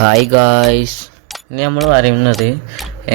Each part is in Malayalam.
ഹായ് ഗായ്സ്, ഇനി നമ്മൾ പറയുന്നത്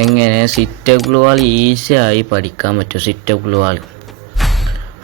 എങ്ങനെ സിറ്റപ്പ് ഗ്ലൂവാൾ ഈസിയായി പഠിക്കാൻ പറ്റും. സിറ്റപ്പ് ഗ്ലൂവാൾ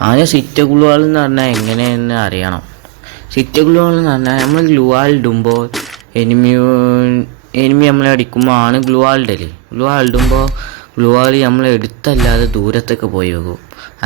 ആദ്യം സിറ്റപ്പ് ഗ്ലൂവാൾ എന്ന് പറഞ്ഞാൽ എങ്ങനെയെന്ന് അറിയണം. സിറ്റപ്പ് ഗ്ലൂവാൾ എന്ന് പറഞ്ഞാൽ നമ്മൾ ഗ്ലൂവാൾ ഇടുമ്പോൾ എനിമി നമ്മളെ അടിക്കുമ്പോൾ ആണ് ഗ്ലൂവാൾ ഇടല്. ഗ്ലൂവാൾ ഇടുമ്പോൾ ഗ്ലൂവാൾ നമ്മൾ എടുത്തല്ലാതെ ദൂരത്തൊക്കെ പോയി വെക്കും.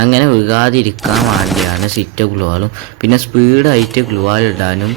അങ്ങനെ വീഴാതിരിക്കാൻ വേണ്ടിയാണ് സിറ്റപ്പ് ഗ്ലൂവാളും. പിന്നെ സ്പീഡായിട്ട് ഗ്ലൂവാൾ ഇടാനും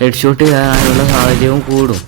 ഹെഡ് ഷോട്ട് കയറാനുള്ള സാഹചര്യവും കൂടും.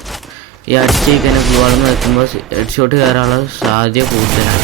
ഈ അടിച്ചേക്കന്നെ ഗ്ലൂവാളെന്ന് വെക്കുമ്പോൾ ഹെഡ് ഷോട്ട് കയറാനുള്ള സാധ്യത കൂടുതലാണ്.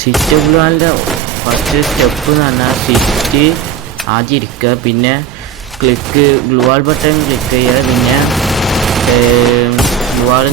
സിറ്റ് ഗ്ലൂവാളിൻ്റെ ഫസ്റ്റ് സ്റ്റെപ്പ് എന്ന് പറഞ്ഞാൽ സിറ്റ് ആദ്യം ഇരിക്കുക, പിന്നെ ഗ്ലൂവാൾ ബട്ടൺ ക്ലിക്ക് ചെയ്യുക, പിന്നെ ഗ്ലൂവാൾ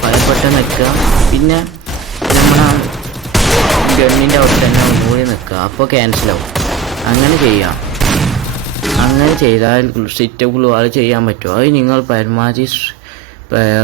ഫയർ ബട്ടൺ നിൽക്കുക, പിന്നെ നമ്മളെ ഗണ്ണിൻ്റെ അവിടെ തന്നെ ഒന്നുകൂടി നിൽക്കുക. അപ്പോൾ ക്യാൻസലാവും. അങ്ങനെ ചെയ്യാം. അങ്ങനെ ചെയ്താൽ സിറ്റപ്പ് ഗ്ലൂവാൾ ചെയ്യാൻ പറ്റും. അത് നിങ്ങൾ പരമാവധി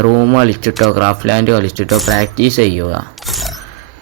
റൂം കളിച്ചിട്ടോ ക്രാഫ്റ്റ് ലാൻഡ് കളിച്ചിട്ടോ പ്രാക്ടീസ് ചെയ്യുക.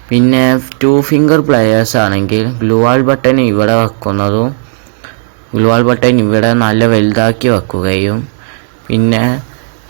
പിന്നെ 2 ഫിംഗർ പ്ലെയേഴ്സ് ആണെങ്കിൽ ഗ്ലൂവാൾ ബട്ടൺ ഇവിടെ വെക്കുന്നതും ഗ്ലൂവാൾ ബട്ടൺ ഇവിടെ നല്ല വലുതാക്കി വെക്കുകയും പിന്നെ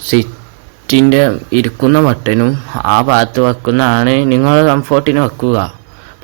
സിറ്റിൻ്റെ ഇരിക്കുന്ന ബട്ടണും ആ ഭാഗത്ത് വെക്കുന്നതാണ് നിങ്ങൾ കംഫോർട്ടിന് വെക്കുക.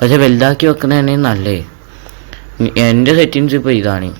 പക്ഷെ വലുതാക്കി വെക്കുന്നതാണ് നല്ലത്. എൻ്റെ സെറ്റിങ്സ് ഇപ്പോൾ ഇതാണ്.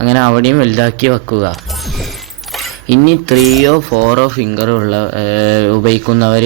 അങ്ങനെ അവിടെയും വലുതാക്കി വെക്കുക. ഇനി 3 or 4 ഫിംഗർ ഉപയോഗിക്കുന്നവർ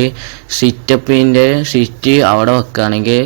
സിറ്റ് അവിടെ വെക്കുകയാണെങ്കിൽ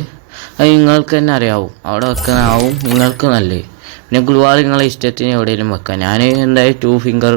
അത് നിങ്ങൾക്ക് തന്നെ അറിയാവും. അവിടെ വെക്കാനാവും നിങ്ങൾക്ക് നല്ലത്. പിന്നെ ഗ്ലൂവാൾ നിങ്ങളെ ഇഷ്ടത്തിന് എവിടെയെങ്കിലും വെക്കാം. ഞാൻ എന്തായാലും 2 ഫിംഗർ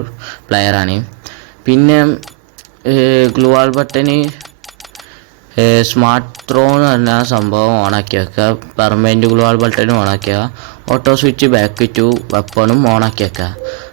പ്ലെയറാണ്. പിന്നെ ഗ്ലൂവാൾ ബട്ടന് സ്മാർട്ട് ത്രോ എന്ന് പറഞ്ഞ സംഭവം ഓണാക്കി വെക്കുക. പെർമനൻറ്റ് ഗ്ലൂവാൾ ബട്ടൺ ഓണാക്കി വെക്കുക. ഓട്ടോ സ്വിച്ച് ബാക്ക് ടു വെപ്പണും ഓണാക്കി വെക്കുക.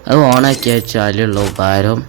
അത് ഓണാക്കി വെച്ചാലുള്ള ഉപകാരം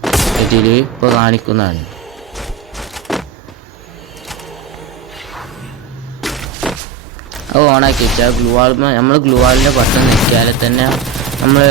ഇതിൽ ഇപ്പോൾ കാണിക്കുന്നതാണ്. അത് ഓണാക്കി വെച്ചാൽ നമ്മൾ ഗ്ലൂവാളിൻ്റെ ബട്ടൺ നിൽക്കിയാൽ തന്നെ നമ്മൾ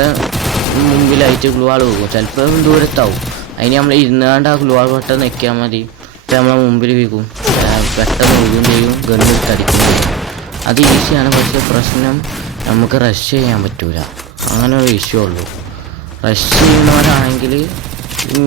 മുമ്പിലായിട്ട് ഗ്ലൂവാൾ പോകും. ചിലപ്പോൾ ദൂരത്താവും. അതിന് നമ്മൾ ഇരുന്നാണ്ട് ആ ഗ്ലൂവാൾ ബട്ടൺ നിൽക്കിയാൽ മതി. ഇപ്പം നമ്മളെ മുമ്പിൽ വീകും, പെട്ടെന്ന് വീഴുകയും ചെയ്യും, ഗണ്ണിട്ട് അടിക്കുകയും ചെയ്യും. അത് ഈസിയാണ്. പക്ഷേ പ്രശ്നം നമുക്ക് റഷ് ചെയ്യാൻ പറ്റൂല. അങ്ങനെ ഒരു ഇഷ്യൂ ഉള്ളൂ. റഷ് ചെയ്യുന്നവരാണെങ്കിൽ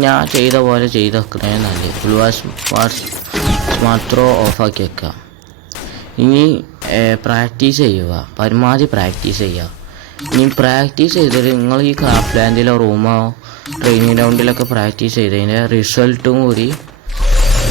ഞാൻ ചെയ്ത പോലെ ചെയ്ത് വെക്കുന്നതിന് നല്ലത്. ഗ്ലൂവാൾ സ്മാർട്ട് ത്രോ ഓഫാക്കി വെക്കുക. ഇനി പ്രാക്ടീസ് ചെയ്യുക. പരമാവധി പ്രാക്ടീസ് ചെയ്യുക. ഇനി പ്രാക്ടീസ് ചെയ്തിട്ട് നിങ്ങൾ ഈ ക്രാഫ്റ്റ് ലാൻഡിലോ റൂമോ ട്രെയിനിങ് ഗ്രൗണ്ടിലൊക്കെ പ്രാക്ടീസ് ചെയ്തതിൻ്റെ റിസൾട്ടും കൂടി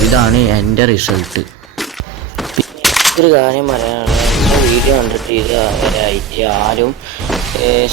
ഇതാണ് എൻ്റെ റിസൾട്ട്. ഒരു കാര്യം പറയാനുള്ളത്, എൻ്റെ വീഡിയോ കണ്ടിട്ട് ഇതുവരെയായിട്ട് ആരും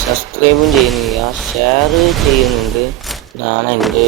സബ്സ്ക്രൈബും ചെയ്യുന്നില്ല, ഷെയർ ചെയ്യുന്നുണ്ട് എന്നാണ് എൻ്റെ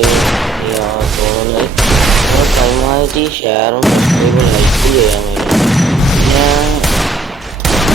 തോന്നുന്നത്. നിങ്ങൾ പരമാവധി ഷെയറും സബ്സ്ക്രൈബും ലൈക്ക് ചെയ്യാൻ കഴിയും. ഞാൻ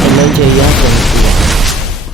എല്ലാം ചെയ്യാൻ ശ്രമിക്കുക.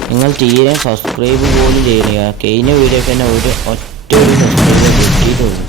നിങ്ങൾ തീരെ സബ്സ്ക്രൈബ് പോലും ചെയ്യുന്നില്ല. കഴിഞ്ഞ വീഡിയോക്ക് തന്നെ ഒറ്റ സബ്സ്ക്രൈബ് കിട്ടിയിട്ടുള്ളൂ.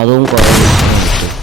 അതും കുറേ കിട്ടും.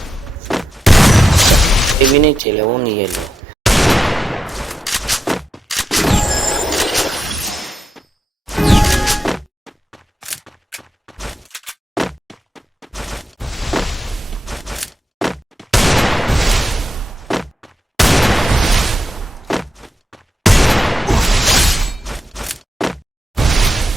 ഇതിന് ചിലവും നീയല്ലോ.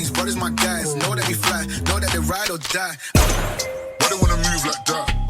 These brothers my guys, know that we fly, know that they ride or die. Why they wanna move like that?